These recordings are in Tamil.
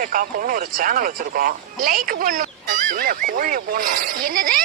கோழிகளை காப்போம்னு ஒரு சேனல் வச்சிருக்கோம். லைக் போடணும் இல்ல கோழியை போடணும். என்னது?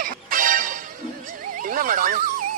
இல்ல மேடம்,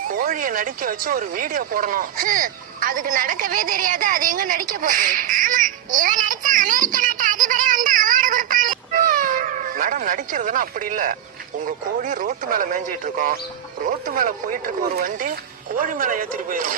கோழியை நடிக்க வச்சு ஒரு வீடியோ போடணும். அதுக்கு நடக்கவே தெரியாது, அது எங்க நடிக்க போகுது? ஆமா, இவன் நடிச்சா அமெரிக்க நாட்டு அதிபரே வந்து அவார்டு கொடுப்பாங்க. மேடம் நடிக்கிறதுனா அப்படி இல்ல. உங்க கோழி ரோட்டு மேல மேய்ஞ்சிட்டு இருக்கோம். ரோட்டு மேல போயிட்டு இருக்க ஒரு வண்டி கோழி மேல ஏத்திட்டு போயிடும்.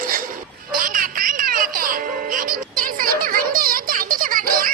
ஏண்டா தாண்டா விளக்கு, நடிக்கிறேன்னு சொல்லிட்டு வண்டியை ஏத்தி அடிக்க பாக்கறியா?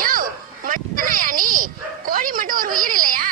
யோ மட்டனாயா நீ? கோழி மட்டும் ஒரு உயிர் இல்லையா?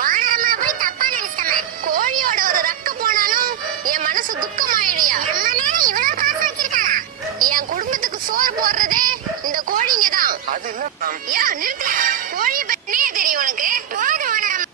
ஓனரமா போய் தப்பா நினைச்சிட்டேன். கோழியோட ஒரு ரக்க போனாலும் என் மனசு துக்கமாயிடுயா. நம்ம மேல இவ்வளவு பாசம் வச்சிருக்காளா? என் குடும்பத்துக்கு சோறு போடுறதே இந்த கோழிங்க தான். அது இல்ல மேடம். யா நிறுத்து. கோழிய பத்தினே தெரியும் உனக்கு? போது ஓனரமா,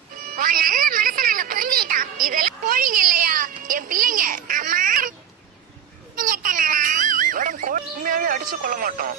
உன் நல்ல மனசை நாங்க புரிஞ்சுக்கிட்டோம். இதெல்லாம் கோழிங்க இல்லையா, என் பிள்ளைங்க. அம்மா நீங்க எத்தனாளா? மேடம் கோழி உண்மையாவே அடிச்சு கொள்ள மாட்டோம்.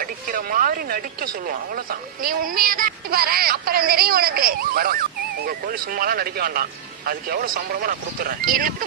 அடிக்கிற மாதிரி நடிக்க சொல்லுவோம், அவ்வளவுதான். நீ உண்மையாதான் அடிச்சு பாரு, அப்புறம் தெரியும் உனக்கு. மேடம் உங்க கோழி சும்மாலாம் நடிக்க வேண்டாம். அதுக்கு எவ்வளவு சம்பளமா நான் கொடுத்துறேன். எனக்கு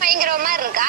பயங்கரமா இருக்கா?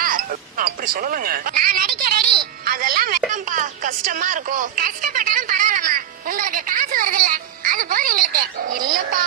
அப்படி சொல்லலங்க. நான் நடிக்க ரெடி. அதெல்லாம் வேணாம்பா, கஷ்டமா இருக்கும். கஷ்டப்பட்டாலும் பரவாயில்லம்மா, உங்களுக்கு காசு வருதுல்ல, அது போதும் எங்களுக்கு. இல்லப்பா,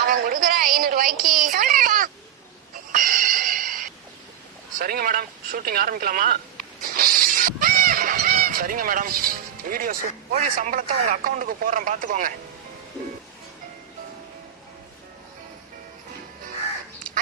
அவன் கொடுக்கற 500 ரூபாய்க்கு சொல்றேன்ப்பா. சரிங்க மேடம், ஷூட்டிங் ஆரம்பிக்கலாமா? சரிங்க மேடம், வீடியோ கோழி சம்பளத்தை உங்க அக்கௌண்ட்டுக்கு போடுறேன், பாத்துக்கோங்க.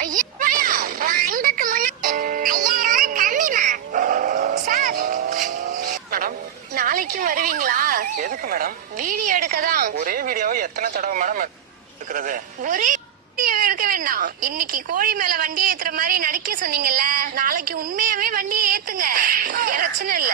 ஐயா உன் அன்புக்கு முன்னாடி 5000 கம்மிமா. சார், மேடம் நாளைக்கும் வருவீங்களா? எதுக்கு மேடம்? வீடியோ எடுக்கதான். ஒரே வீடியோவை எத்தனை தடவை மேடம் இருக்கிறது? ஒரே வீடியோ எடுக்க வேண்டாம். இன்னைக்கு கோழி மேல வண்டியை ஏத்துற மாதிரி நடிக்க சொன்னீங்கல்ல, நாளைக்கு உண்மையாவே வண்டியை ஏத்துங்க, பிரச்சனை இல்ல.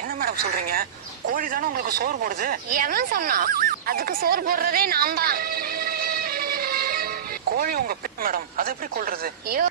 என்ன மேடம் சொல்றீங்க? கோழி தானே உங்களுக்கு சோறு போடுது. எவன் சொன்னா? அதுக்கு சோறு போடுறதே நான் தான். கோழி உங்க பிள்ளை மேடம், அதை எப்படி கொள்றது? ஐயோ,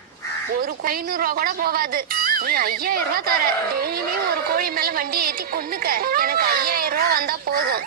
ஒரு 500 ரூபா கூட போகாது. நீ 5000 ரூபாய் தர, டெய்லியும் ஒரு கோழி மேல வண்டியை ஏத்தி கொண்டுக்க. எனக்கு 5000 ரூபாய் வந்தா போதும்.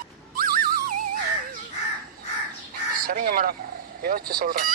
சரிங்க மேடம், யோசிச்சு சொல்றேன்.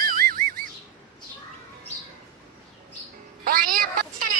உன்னை பொறுத்தன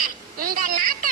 இந்த நாட்டை